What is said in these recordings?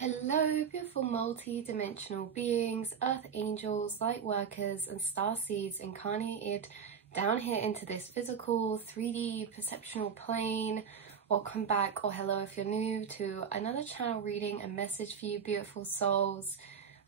Hello, beautiful multi-dimensional beings, earth angels, light workers, and star seeds incarnated down here into this physical 3D perceptual plane. Welcome back, or hello if you're new, to another channel reading and message for you, beautiful souls.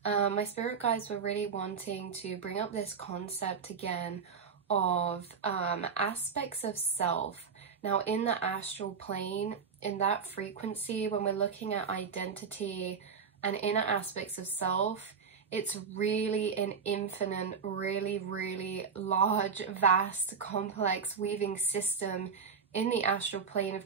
My spirit guides were really wanting to bring up this concept again of aspects of self. Now, in the astral plane, in that frequency, when we're looking at identity and inner aspects of self, it's really an infinite, really large, vast, complex weaving system in the astral plane of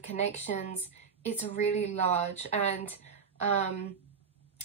connections. It's really large, and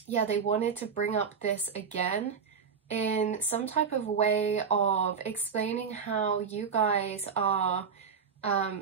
yeah, they wanted to bring up this again in some type of way of explaining how you guys are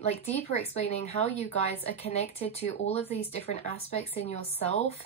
like deeper explaining how you guys are connected to all of these different aspects in yourself,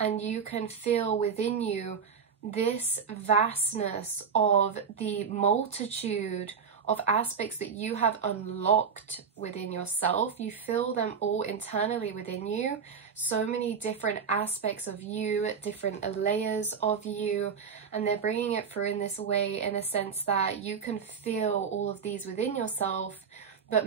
and you can feel within you this vastness of the multitude of aspects that you have unlocked within yourself. You feel them all internally within you. So many different aspects of you, different layers of you, and they're bringing it through in this way, in a sense that you can feel all of these within yourself, but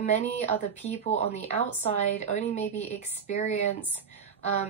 many other people on the outside only maybe experience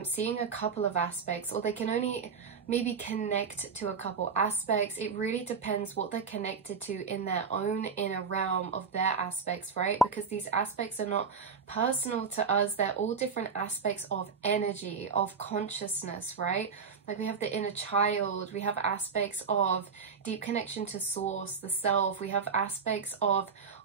seeing a couple of aspects, or they can only maybe connect to a couple aspects. It really depends what they're connected to in their own inner realm of their aspects, right? Because these aspects are not personal to us. They're all different aspects of energy, of consciousness, right? Like we have the inner child, we have aspects of deep connection to source, the self, we have aspects of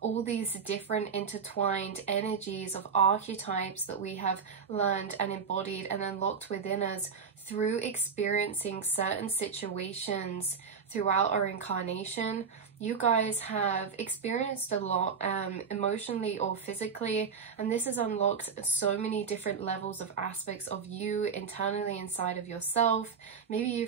all these different intertwined energies of archetypes that we have learned and embodied and unlocked within us through experiencing certain situations throughout our incarnation. You guys have experienced a lot emotionally or physically, and this has unlocked so many different levels of aspects of you internally inside of yourself. Maybe you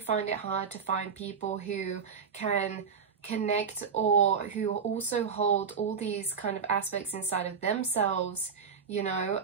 find it hard to find people who can connect, or who also hold all these kind of aspects inside of themselves, you know,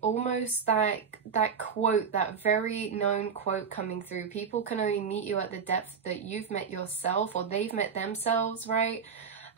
almost that quote, that very known quote coming through: people can only meet you at the depth that you've met yourself, or they've met themselves, right?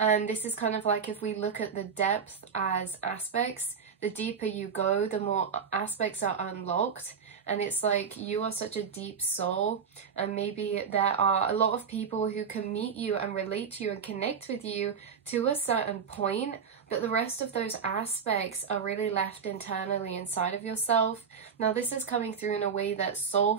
And this is kind of like, if we look at the depth as aspects, the deeper you go, the more aspects are unlocked. And it's like, you are such a deep soul, and maybe there are a lot of people who can meet you and relate to you and connect with you to a certain point, but the rest of those aspects are really left internally inside of yourself. Now, this is coming through in a way that soul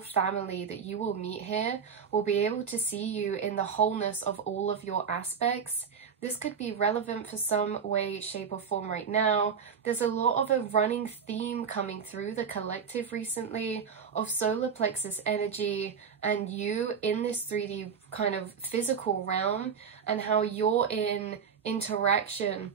family that you will meet here will be able to see you in the wholeness of all of your aspects. This could be relevant for some way, shape, or form right now. There's a lot of a running theme coming through the collective recently of solar plexus energy and you in this 3D kind of physical realm, and how you're in interaction.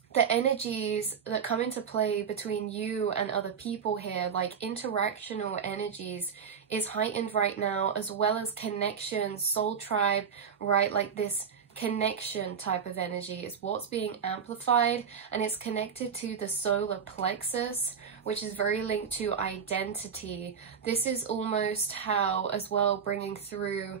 The energies that come into play between you and other people here, like interactional energies, is heightened right now, as well as connection, soul tribe, right? Like this connection type of energy is what's being amplified, and it's connected to the solar plexus, which is very linked to identity. This is almost how, as well, bringing through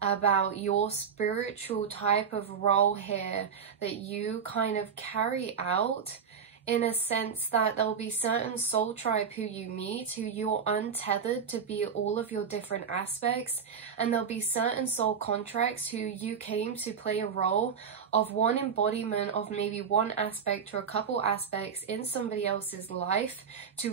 about your spiritual type of role here that you kind of carry out, in a sense that there'll be certain soul tribe who you meet, who you're untethered to be all of your different aspects, and there'll be certain soul contracts who you came to play a role of one embodiment of maybe one aspect or a couple aspects in somebody else's life, to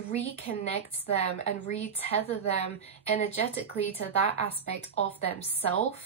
reconnect them and retether them energetically to that aspect of themselves,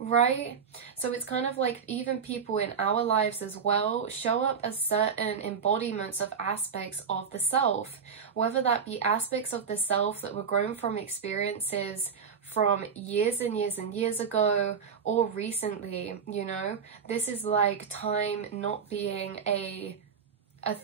right? So it's kind of like, even people in our lives as well show up as certain embodiments of aspects of the self, whether that be aspects of the self that were grown from experiences from years and years and years ago, or recently, you know. This is like time not being a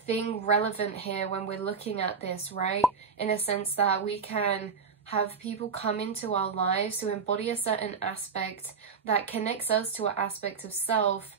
thing relevant here when we're looking at this, right? In a sense that we can have people come into our lives who embody a certain aspect that connects us to an aspect of self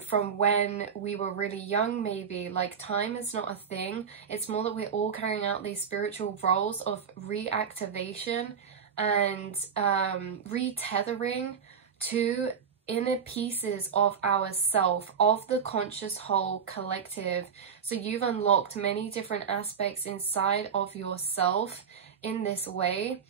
from when we were really young, maybe. Like, time is not a thing. It's more that we're all carrying out these spiritual roles of reactivation and retethering to inner pieces of ourself, of the conscious whole collective. So you've unlocked many different aspects inside of yourself in this way,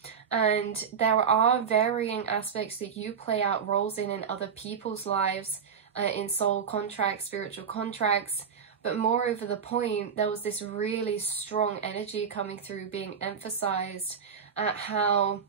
and there are varying aspects that you play out roles in other people's lives, in soul contracts, spiritual contracts. But moreover, the point, there was this really strong energy coming through, being emphasized at how,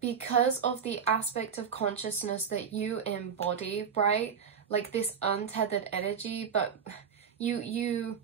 because of the aspect of consciousness that you embody, right? Like this untethered energy, but you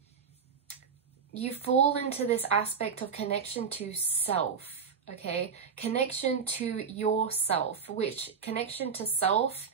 fall into this aspect of connection to self, okay? Connection to yourself, which connection to self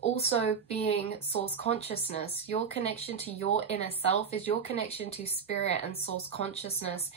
also being source consciousness. Your connection to your inner self is your connection to spirit and source consciousness.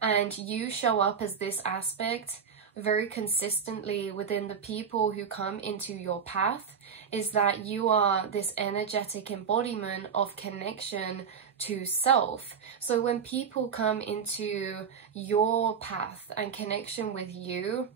And you show up as this aspect very consistently within the people who come into your path, is that you are this energetic embodiment of connection to self. So when people come into your path and connection with you,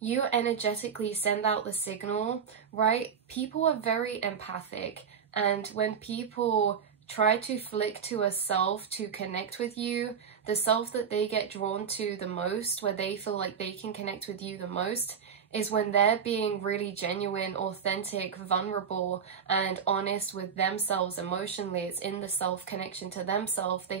you energetically send out the signal, right? People are very empathic, and when people try to flick to a self to connect with you, the self that they get drawn to the most, where they feel like they can connect with you the most, is when they're being really genuine, authentic, vulnerable, and honest with themselves emotionally. It's in the self connection to themselves they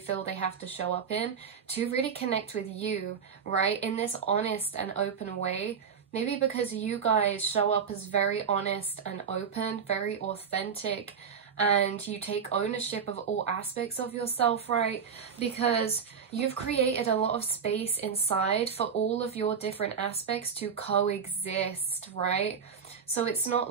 feel they have to show up in to really connect with you, right? In this honest and open way. Maybe because you guys show up as very honest and open, very authentic, and you take ownership of all aspects of yourself, right? Because you've created a lot of space inside for all of your different aspects to coexist, right? So it's not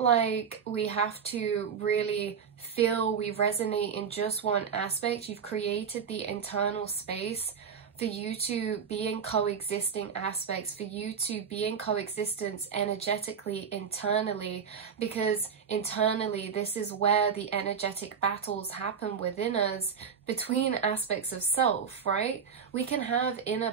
like we have to really feel we resonate in just one aspect. You've created the internal space for you to be in coexisting aspects, for you to be in coexistence energetically, internally, because internally this is where the energetic battles happen within us between aspects of self, right? We can have inner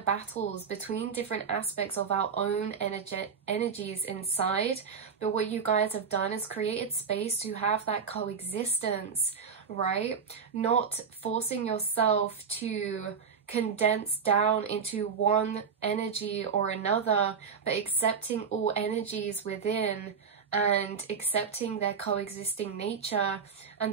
battles between different aspects of our own energies inside, but what you guys have done is created space to have that coexistence, right? Not forcing yourself to condense down into one energy or another, but accepting all energies within and accepting their coexisting nature. And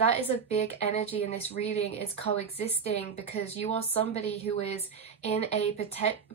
that is a big energy in this reading, is coexisting, because you are somebody who is in a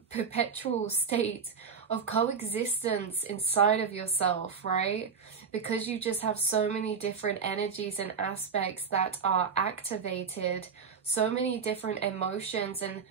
perpetual state of coexistence inside of yourself, right? Because you just have so many different energies and aspects that are activated, so many different emotions, and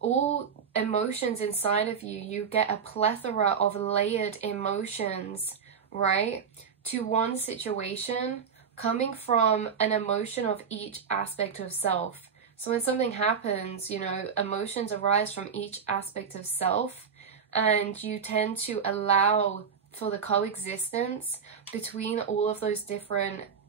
all emotions inside of you, you get a plethora of layered emotions, right, to one situation, coming from an emotion of each aspect of self. So when something happens, you know, emotions arise from each aspect of self, and you tend to allow for the coexistence between all of those different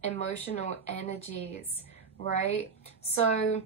emotional energies, right? So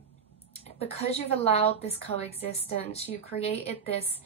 because you've allowed this coexistence, you created this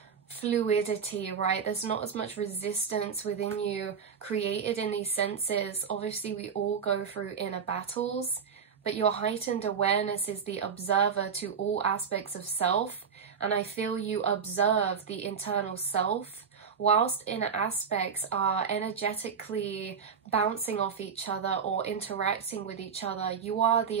fluidity, right? There's not as much resistance within you created in these senses. Obviously, we all go through inner battles, but your heightened awareness is the observer to all aspects of self, and I feel you observe the internal self, whilst inner aspects are energetically bouncing off each other or interacting with each other. You are the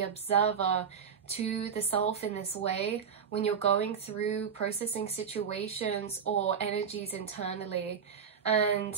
observer to the self in this way when you're going through processing situations or energies internally. And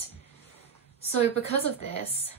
so because of this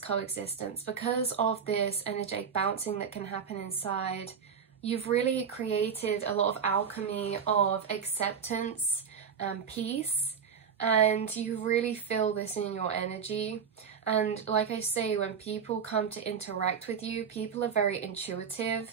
coexistence, because of this energetic bouncing that can happen inside, you've really created a lot of alchemy of acceptance and peace, and you really feel this in your energy. And like I say, when people come to interact with you, people are very intuitive,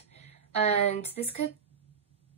and this could,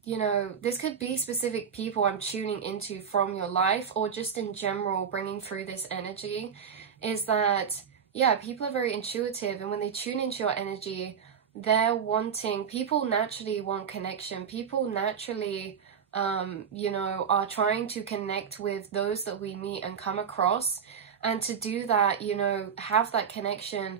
you know, this could be specific people I'm tuning into from your life, or just in general bringing through this energy, is that, yeah, people are very intuitive, and when they tune into your energy, they're wanting, people naturally want connection. People naturally you know, are trying to connect with those that we meet and come across. And to do that, you know, have that connection,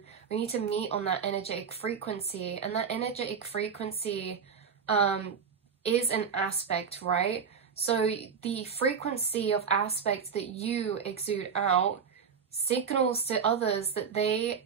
we need to meet on that energetic frequency. And that energetic frequency is an aspect, right? So the frequency of aspects that you exude out signals to others that they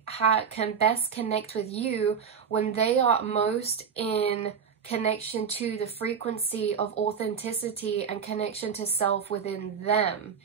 can best connect with you when they are most in connection to the frequency of authenticity and connection to self within them.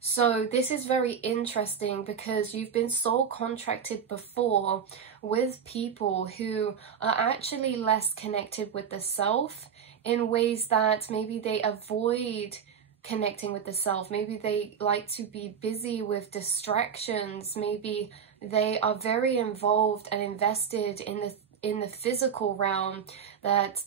So this is very interesting because you've been soul contracted before with people who are actually less connected with the self, in ways that maybe they avoid connecting with the self. Maybe they like to be busy with distractions. Maybe they are very involved and invested in the physical realm, that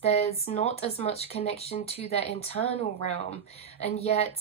there's not as much connection to their internal realm. And yet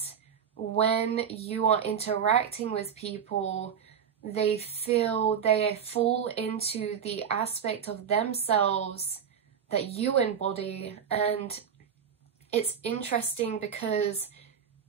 when you are interacting with people, they feel they fall into the aspect of themselves that you embody. And it's interesting because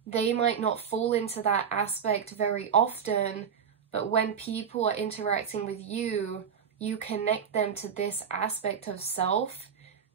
they might not fall into that aspect very often, but when people are interacting with you, you connect them to this aspect of self.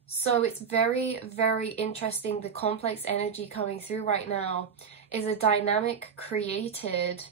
So it's very, very interesting. The complex energy coming through right now is a dynamic created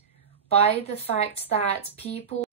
by the fact that people...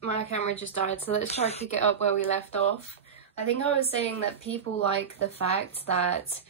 My camera just died, so let's try to pick it up where we left off. I think I was saying that people like the fact that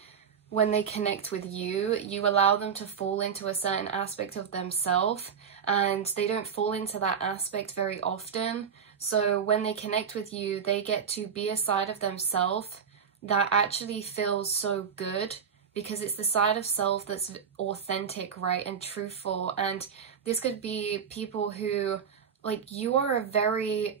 when they connect with you, you allow them to fall into a certain aspect of themselves, and they don't fall into that aspect very often. So when they connect with you, they get to be a side of themselves that actually feels so good, because it's the side of self that's authentic, right, and truthful. And this could be people who, like, you are a very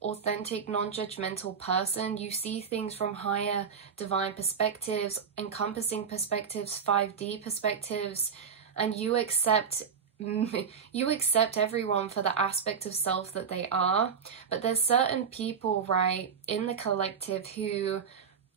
authentic, non-judgmental person. You see things from higher divine perspectives, encompassing perspectives, 5D perspectives, and you accept everyone for the aspect of self that they are. But there's certain people, right, in the collective who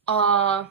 are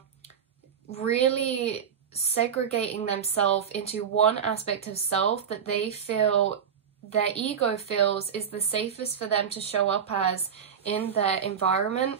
really segregating themselves into one aspect of self that they feel, their ego feels, is the safest for them to show up as in their environment.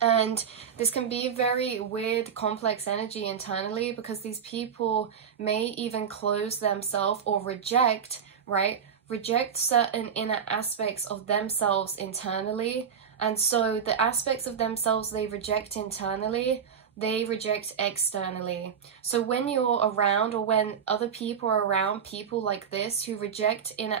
And this can be very weird, complex energy internally, because these people may even close themselves or reject, right? Reject certain inner aspects of themselves internally. And so the aspects of themselves they reject internally, they reject externally. So when you're around, or when other people are around people like this who reject inner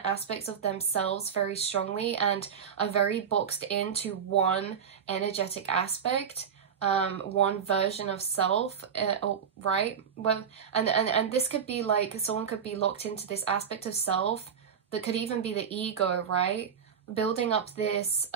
aspects of themselves very strongly and are very boxed into one energetic aspect, one version of self, right? Well, and this could be like, someone could be locked into this aspect of self that could even be the ego, right? Building up this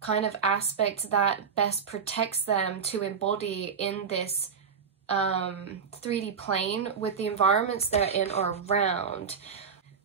kind of aspect that best protects them to embody in this 3D plane with the environments they're in or around,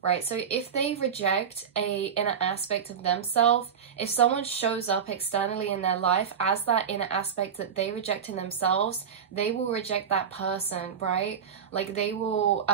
right? So if they reject a inner aspect of themselves, if someone shows up externally in their life as that inner aspect that they reject in themselves, they will reject that person, right? Like they will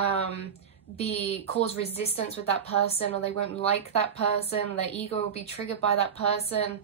cause resistance with that person, or they won't like that person, their ego will be triggered by that person.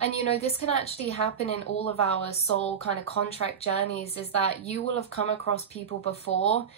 And you know, this can actually happen in all of our soul kind of contract journeys, is that you will have come across people before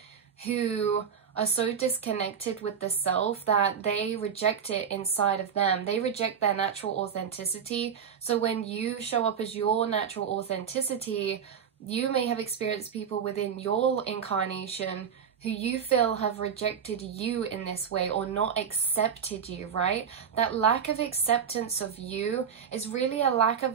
who are so disconnected with the self that they reject it inside of them. They reject their natural authenticity. So when you show up as your natural authenticity, you may have experienced people within your incarnation who you feel have rejected you in this way, or not accepted you, right? That lack of acceptance of you is really a lack of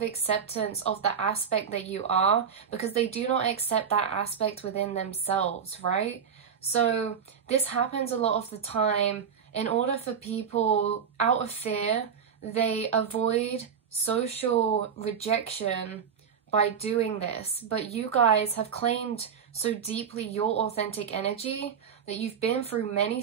acceptance of the aspect that you are, because they do not accept that aspect within themselves, right? So this happens a lot of the time. In order for people, out of fear, they avoid social rejection by doing this. But you guys have claimed so deeply your authentic energy that you've been through many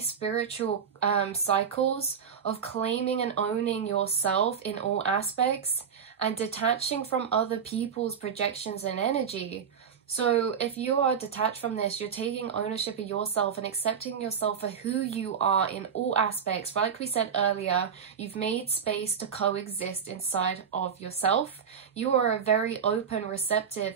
spiritual cycles of claiming and owning yourself in all aspects and detaching from other people's projections and energy. So if you are detached from this, you're taking ownership of yourself and accepting yourself for who you are in all aspects. Like we said earlier, you've made space to coexist inside of yourself. You are a very open, receptive,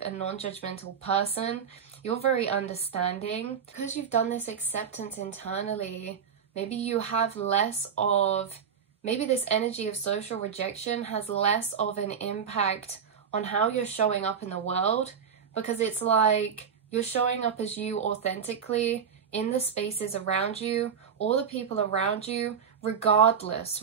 and non-judgmental person. You're very understanding. Because you've done this acceptance internally, maybe you have less of, maybe this energy of social rejection has less of an impact on how you're showing up in the world. Because it's like you're showing up as you authentically in the spaces around you, all the people around you, regardless,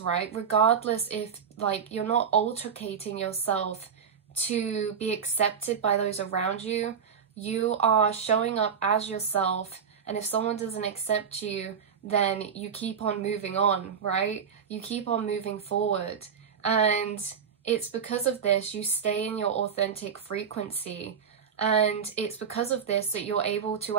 right? Regardless if like you're not altercating yourself to be accepted by those around you, you are showing up as yourself. And if someone doesn't accept you, then you keep on moving on, right? You keep on moving forward. And it's because of this, you stay in your authentic frequency. And it's because of this that you're able to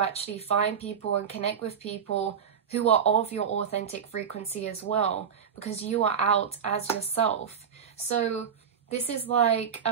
actually find people and connect with people who are of your authentic frequency as well, because you are out as yourself. So this is like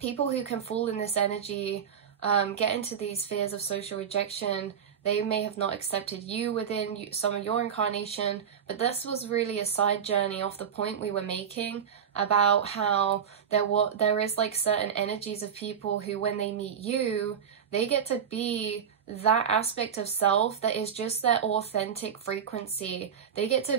people who can fall in this energy, get into these fears of social rejection. They may have not accepted you within some of your incarnation, but this was really a side journey off the point we were making about how there is like certain energies of people who, when they meet you, they get to be that aspect of self that is just their authentic frequency. They get to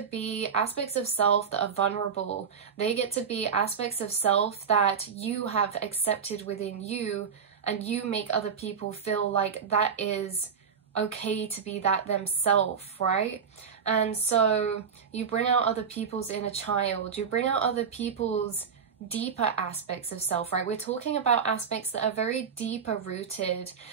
be aspects of self that are vulnerable. They get to be aspects of self that you have accepted within you, and you make other people feel like that is okay to be that themselves, right? And so you bring out other people's inner child, you bring out other people's deeper aspects of self, right? We're talking about aspects that are very deeper rooted,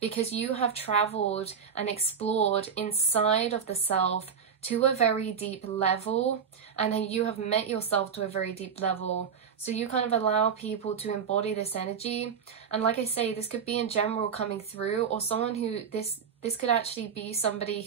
because you have traveled and explored inside of the self to a very deep level, and you have met yourself to a very deep level. So you kind of allow people to embody this energy. And like I say, this could be in general coming through, or someone who this could actually be somebody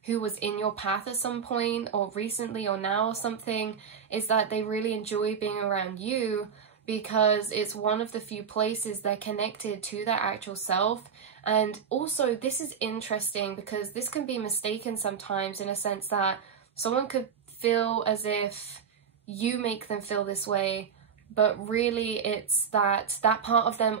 who was in your path at some point, or recently, or now, or something, is that they really enjoy being around you because it's one of the few places they're connected to their actual self. And also, this is interesting because this can be mistaken sometimes, in a sense that someone could feel as if you make them feel this way, but really it's that part of them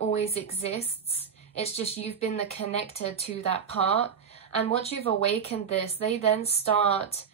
always exists. It's just you've been the connector to that part. And once you've awakened this, they then start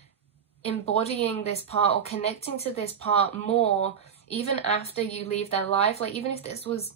embodying this part or connecting to this part more, even after you leave their life. Like, even if this was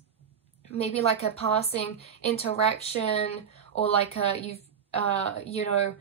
maybe like a passing interaction, or like you know,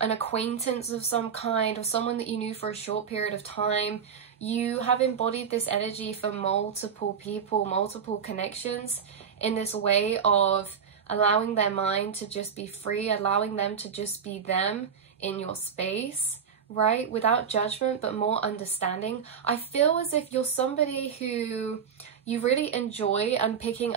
an acquaintance of some kind, or someone that you knew for a short period of time, you have embodied this energy for multiple people, multiple connections, in this way of allowing their mind to just be free, allowing them to just be them in your space, right? Without judgment, but more understanding. I feel as if you're somebody who you really enjoy unpicking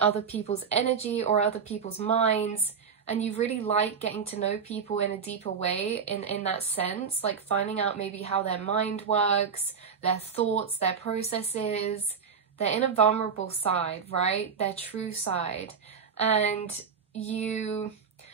other people's energy or other people's minds, and you really like getting to know people in a deeper way in that sense, like finding out maybe how their mind works, their thoughts, their processes, their inner vulnerable side, right? Their true side. And you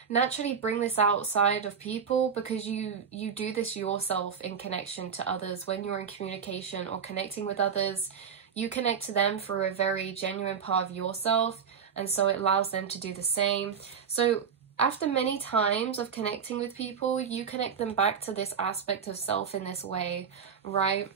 naturally bring this outside of people because you do this yourself in connection to others. When you're in communication or connecting with others, you connect to them for a very genuine part of yourself, and so it allows them to do the same. So after many times of connecting with people, you connect them back to this aspect of self in this way, right?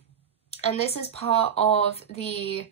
And this is part of the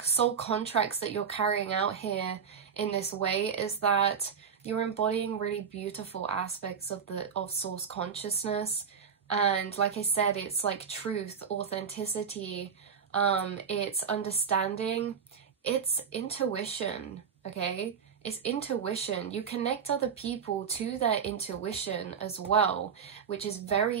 soul contracts that you're carrying out here in this way, is that you're embodying really beautiful aspects of source consciousness. And like I said, it's like truth, authenticity, it's understanding, it's intuition, okay? It's intuition. You connect other people to their intuition as well, which is very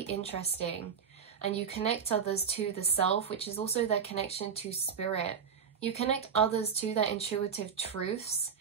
interesting. And you connect others to the self, which is also their connection to spirit. You connect others to their intuitive truths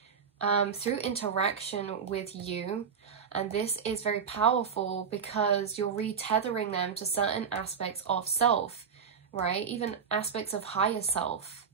through interaction with you. And this is very powerful because you're retethering them to certain aspects of self, right? Even aspects of higher self.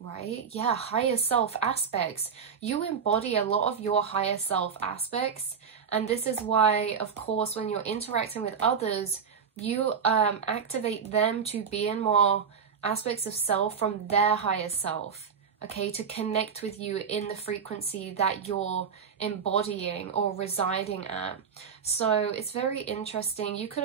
right? Yeah, higher self aspects. You embody a lot of your higher self aspects. And this is why, of course, when you're interacting with others, you activate them to be in more aspects of self from their higher self, okay, to connect with you in the frequency that you're embodying or residing at. So it's very interesting. You could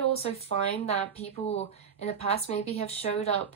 also find that people in the past maybe have showed up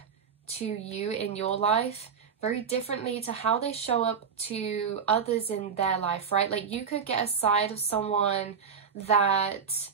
to you in your life very differently to how they show up to others in their life, right? Like you could get a side of someone that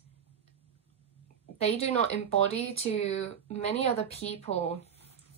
they do not embody to many other people.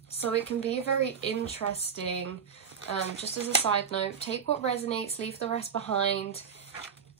So it can be very interesting. Just as a side note, take what resonates, leave the rest behind.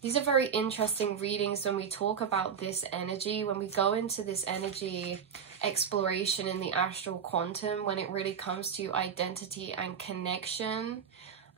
These are very interesting readings when we talk about this energy, when we go into this energy exploration in the astral quantum, when it really comes to identity and connection,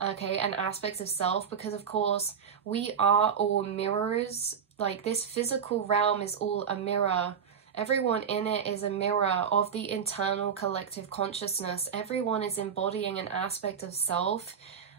okay, and aspects of self, because of course we are all mirrors. Like this physical realm is all a mirror. Everyone in it is a mirror of the internal collective consciousness. Everyone is embodying an aspect of self.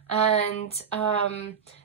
And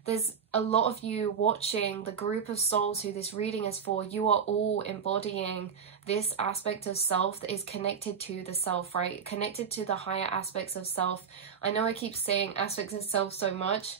there's a lot of you watching, the group of souls who this reading is for. You are all embodying this aspect of self that is connected to the self, right? Connected to the higher aspects of self. I know I keep saying aspects of self so much,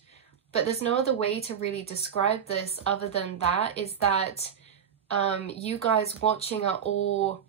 but there's no other way to really describe this other than that, is that you guys watching are all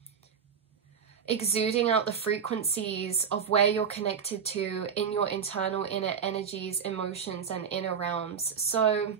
exuding out the frequencies of where you're connected to in your internal inner energies, emotions, and inner realms. So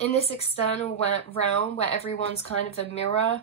in this external realm where everyone's kind of a mirror,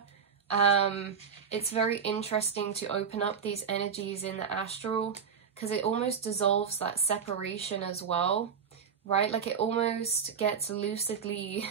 it's very interesting to open up these energies in the astral, because it almost dissolves that separation as well, right? Like it almost gets lucidly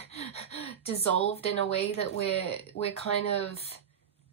dissolved in a way that we're kind of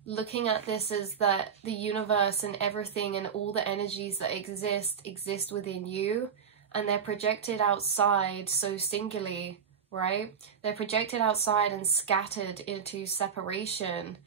looking at this as that the universe and everything and all the energies that exist within you, and they're projected outside so singularly, right? They're projected outside and scattered into separation,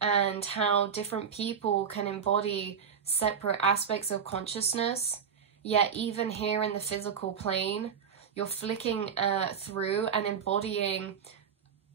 and how different people can embody separate aspects of consciousness, yet even here in the physical plane, you're flicking through and embodying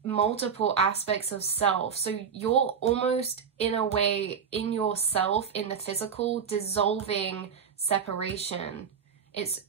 multiple aspects of self. So you're almost in a way in yourself in the physical, dissolving separation. It's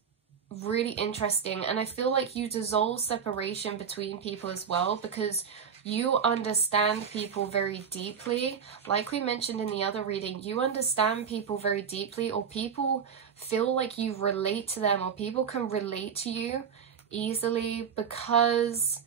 really interesting, and I feel like you dissolve separation between people as well, because you understand people very deeply. Like we mentioned in the other reading, you understand people very deeply, or people feel like you relate to them, or people can relate to you easily because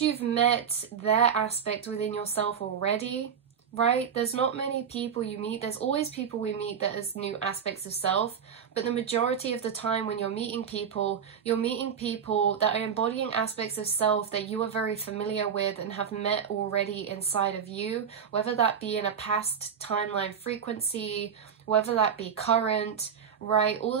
you've met their aspect within yourself already, right? There's not many people you meet. There's always people we meet that is new aspects of self, but the majority of the time when you're meeting people that are embodying aspects of self that you are very familiar with and have met already inside of you, whether that be in a past timeline frequency, whether that be current, right? All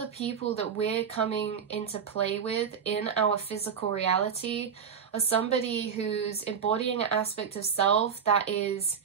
the people that we're coming into play with in our physical reality are somebody who's embodying an aspect of self that is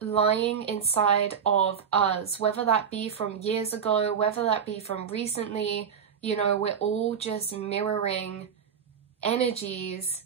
lying inside of us, whether that be from years ago, whether that be from recently. You know, we're all just mirroring energies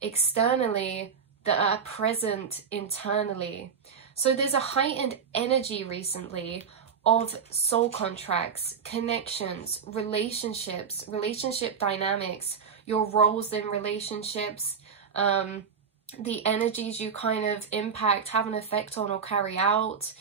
externally that are present internally. So there's a heightened energy recently of soul contracts, connections, relationships, relationship dynamics, your roles in relationships, the energies you kind of impact, have an effect on, or carry out.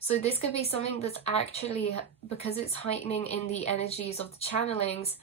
So this could be something that's actually, because it's heightening in the energies of the channelings,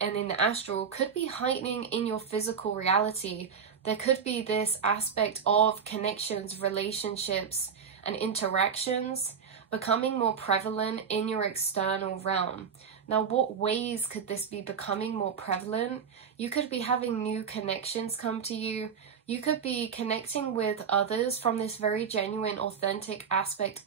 and in the astral, could be heightening in your physical reality. There could be this aspect of connections, relationships, and interactions becoming more prevalent in your external realm. Now, what ways could this be becoming more prevalent? You could be having new connections come to you. You could be connecting with others from this very genuine, authentic aspect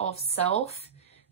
of self,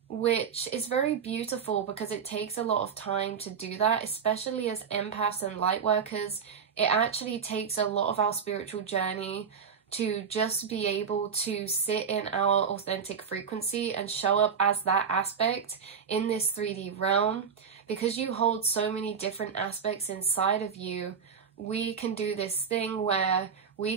which is very beautiful because it takes a lot of time to do that, especially as empaths and light workers. It actually takes a lot of our spiritual journey to just be able to sit in our authentic frequency and show up as that aspect in this 3D realm. Because you hold so many different aspects inside of you, we can do this thing where we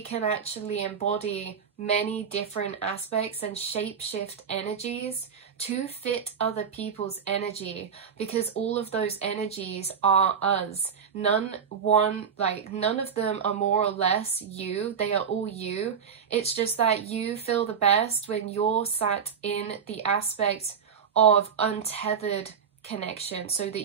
can actually embody many different aspects and shapeshift energies to fit other people's energy, because all of those energies are us. None of them are more or less you. They are all you. It's just that you feel the best when you're sat in the aspect of untethered connection, so that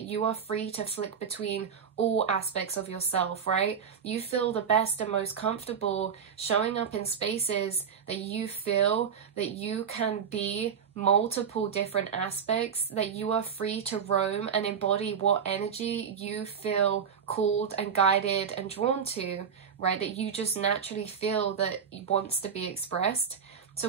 you are free to flick between all aspects of yourself, right? You feel the best and most comfortable showing up in spaces that you feel that you can be multiple different aspects, that you are free to roam and embody what energy you feel called and guided and drawn to, right? That you just naturally feel that wants to be expressed. So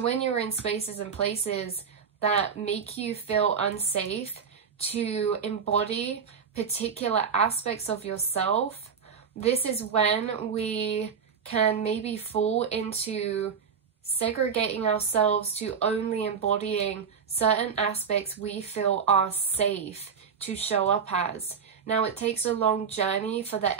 when you're in spaces and places that make you feel unsafe to embody particular aspects of yourself, this is when we can maybe fall into segregating ourselves to only embodying certain aspects we feel are safe to show up as. Now, it takes a long journey for the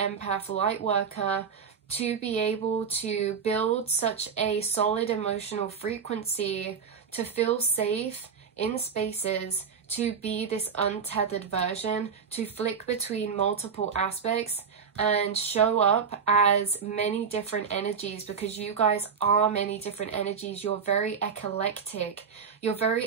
empath light worker to be able to build such a solid emotional frequency to feel safe in spaces, to be this untethered version, to flick between multiple aspects and show up as many different energies, because you guys are many different energies. You're very eclectic. You're very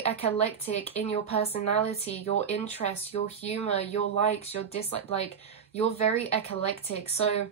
eclectic in your personality, your interests, your humor, your likes, your dislikes. Like, you're very eclectic. So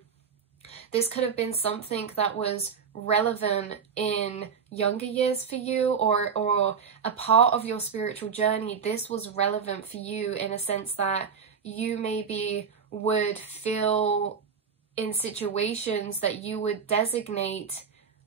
this could have been something that was relevant in younger years for you, or a part of your spiritual journey. This was relevant for you in a sense that you maybe would feel in situations that you would designate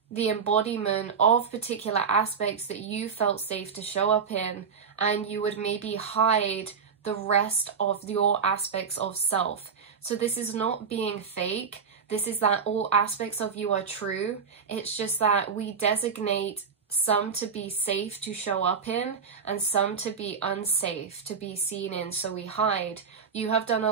the embodiment of particular aspects that you felt safe to show up in, and you would maybe hide the rest of your aspects of self. So this is not being fake. This is that all aspects of you are true. It's just that we designate some to be safe to show up in and some to be unsafe to be seen in, so we hide. You have done a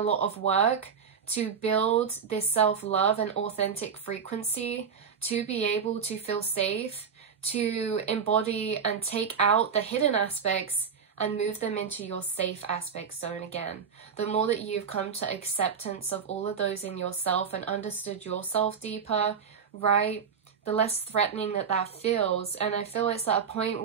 lot of work to build this self-love and authentic frequency to be able to feel safe, to embody and take out the hidden aspects and move them into your safe aspect zone again. The more that you've come to acceptance of all of those in yourself and understood yourself deeper, right, the less threatening that feels. And I feel it's at a point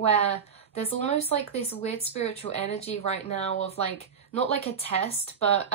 where there's almost like this weird spiritual energy right now of like, not like a test, but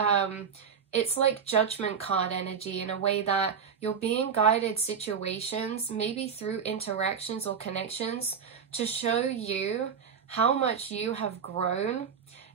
it's like judgment card energy, in a way that you're being guided situations, maybe through interactions or connections, to show you how much you have grown,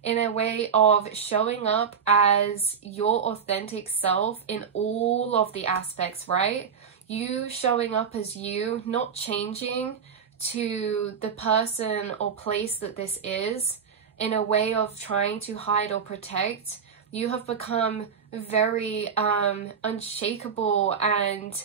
in a way of showing up as your authentic self in all of the aspects, right? You showing up as you, not changing to the person or place that this is in a way of trying to hide or protect. You have become very unshakable and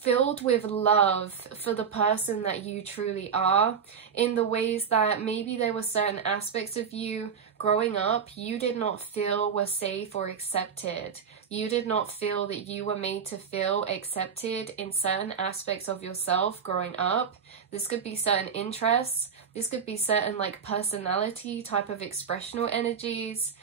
filled with love for the person that you truly are, in the ways that maybe there were certain aspects of you growing up you did not feel were safe or accepted. You did not feel that you were made to feel accepted in certain aspects of yourself growing up. This could be certain interests, this could be certain like personality type of expressional energies,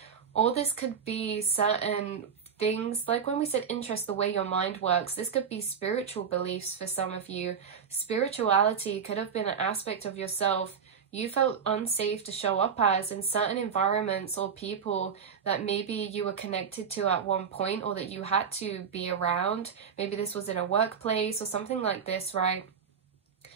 or this could be certain things, like when we said interest, the way your mind works, this could be spiritual beliefs for some of you. Spirituality could have been an aspect of yourself you felt unsafe to show up as in certain environments or people that maybe you were connected to at one point, or that you had to be around. Maybe this was in a workplace or something like this, right?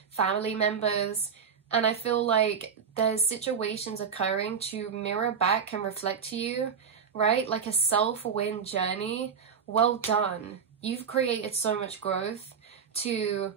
Family members. And I feel like there's situations occurring to mirror back and reflect to you, right? Like a self-win journey. Well done. You've created so much growth to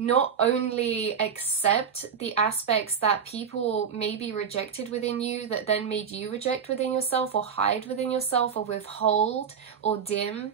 not only accept the aspects that people maybe rejected within you, that then made you reject within yourself or hide within yourself or withhold or dim,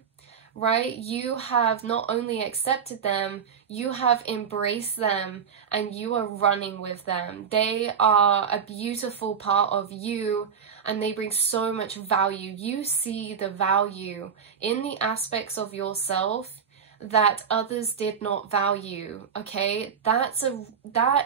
right? You have not only accepted them, you have embraced them, and you are running with them. They are a beautiful part of you, and they bring so much value. You see the value in the aspects of yourself that others did not value, okay? That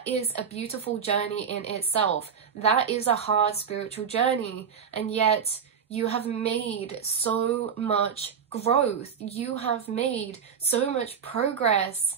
is a beautiful journey in itself. That is a hard spiritual journey, and yet you have made so much growth. You have made so much progress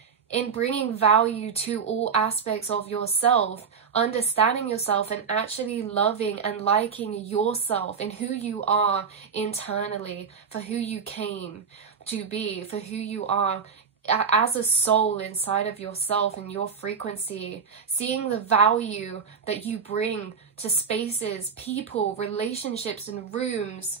in bringing value to all aspects of yourself, understanding yourself, and actually loving and liking yourself and who you are internally, for who you came to be, for who you are as a soul inside of yourself and your frequency, seeing the value that you bring to spaces, people, relationships, and rooms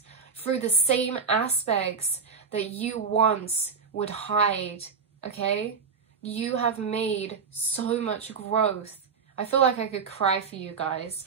through the same aspects that you once would hide, okay? You have made so much growth. I feel like I could cry for you guys,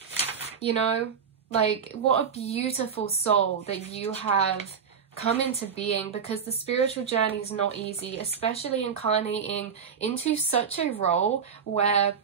you know? Like, what a beautiful soul that you have come into being, because the spiritual journey is not easy, especially incarnating into such a role where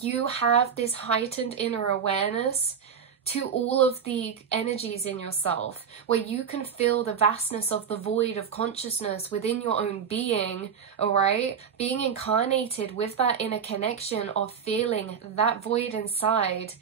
you have this heightened inner awareness to all of the energies in yourself, where you can feel the vastness of the void of consciousness within your own being, all right? Being incarnated with that inner connection of feeling that void inside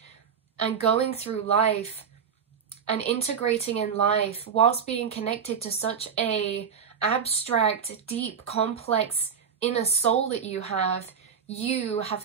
and going through life and integrating in life whilst being connected to such a abstract, deep, complex inner soul that you have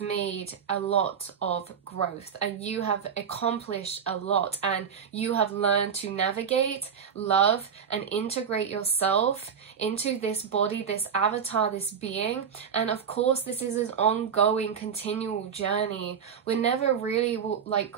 made a lot of growth, and you have accomplished a lot, and you have learned to navigate, love, and integrate yourself into this body, this avatar, this being. And of course, this is an ongoing, continual journey. We're never really like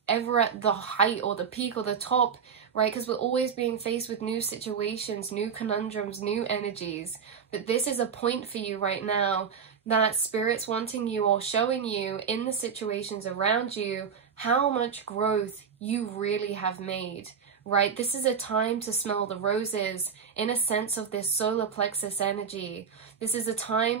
ever at the height or the peak or the top, right? Because we're always being faced with new situations, new conundrums, new energies. But this is a point for you right now that Spirit's wanting you or showing you in the situations around you how much growth you really have made, right? This is a time to smell the roses in a sense of this solar plexus energy. This is a time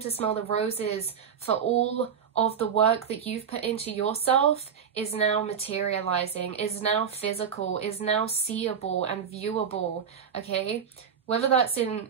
to smell the roses for all of the work that you've put into yourself is now materializing, is now physical, is now seeable and viewable, okay? Whether that's in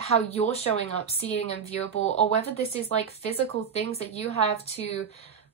how you're showing up, seeing and viewable, or whether this is like physical things that you have to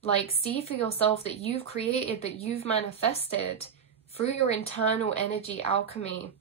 like see for yourself that you've created, that you've manifested through your internal energy alchemy.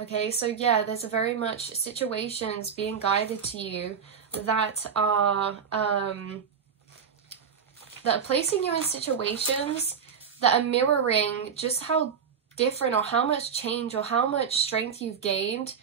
Okay, so yeah, there's a very much situations being guided to you that are placing you in situations that are mirroring just how different or how much change or how much strength you've gained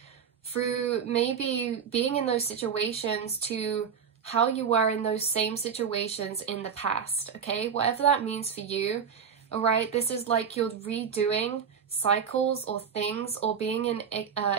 through maybe being in those situations to how you were in those same situations in the past, okay? Whatever that means for you, all right? This is like you're redoing cycles or things or being in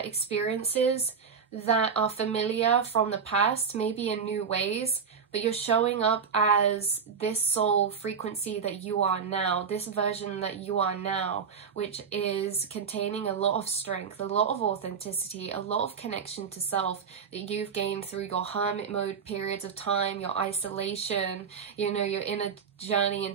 experiences that are familiar from the past, maybe in new ways, but you're showing up as this soul frequency that you are now, this version that you are now, which is containing a lot of strength, a lot of authenticity, a lot of connection to self that you've gained through your hermit mode periods of time, your isolation, you know, your inner journey and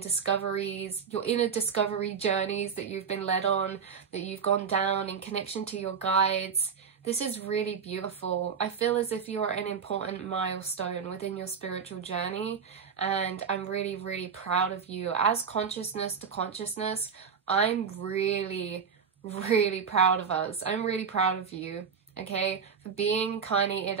discoveries, your inner discovery journeys that you've been led on, that you've gone down in connection to your guides. This is really beautiful. I feel as if you're an important milestone within your spiritual journey, and I'm really, really proud of you. As consciousness to consciousness, I'm really, really proud of us. I'm really proud of you, okay, for being incarnated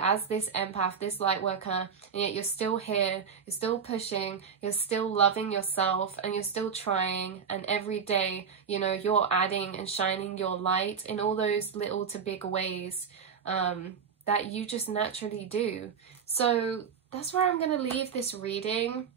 as this empath, this light worker, and yet you're still here, you're still pushing, you're still loving yourself, and you're still trying, and every day, you know, you're adding and shining your light in all those little to big ways that you just naturally do. So that's where I'm going to leave this reading.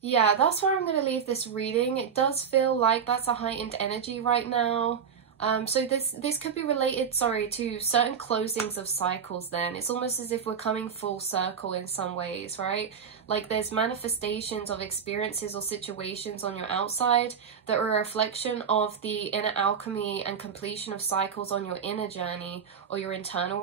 Yeah, that's where I'm going to leave this reading. It does feel like that's a heightened energy right now. So this could be related, sorry, to certain closings of cycles then. It's almost as if we're coming full circle in some ways, right? Like there's manifestations of experiences or situations on your outside that are a reflection of the inner alchemy and completion of cycles on your inner journey or your internal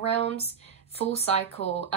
realms. Full cycle.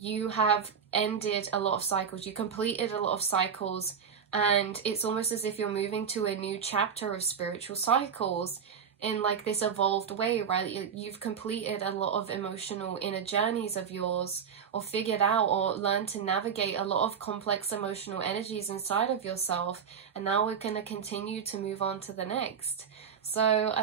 You have ended a lot of cycles. You completed a lot of cycles, and it's almost as if you're moving to a new chapter of spiritual cycles in like this evolved way, right? You've completed a lot of emotional inner journeys of yours, or figured out or learned to navigate a lot of complex emotional energies inside of yourself, and now we're going to continue to move on to the next. So I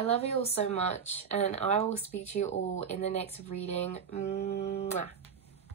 love you all so much, and I will speak to you all in the next reading. Mwah.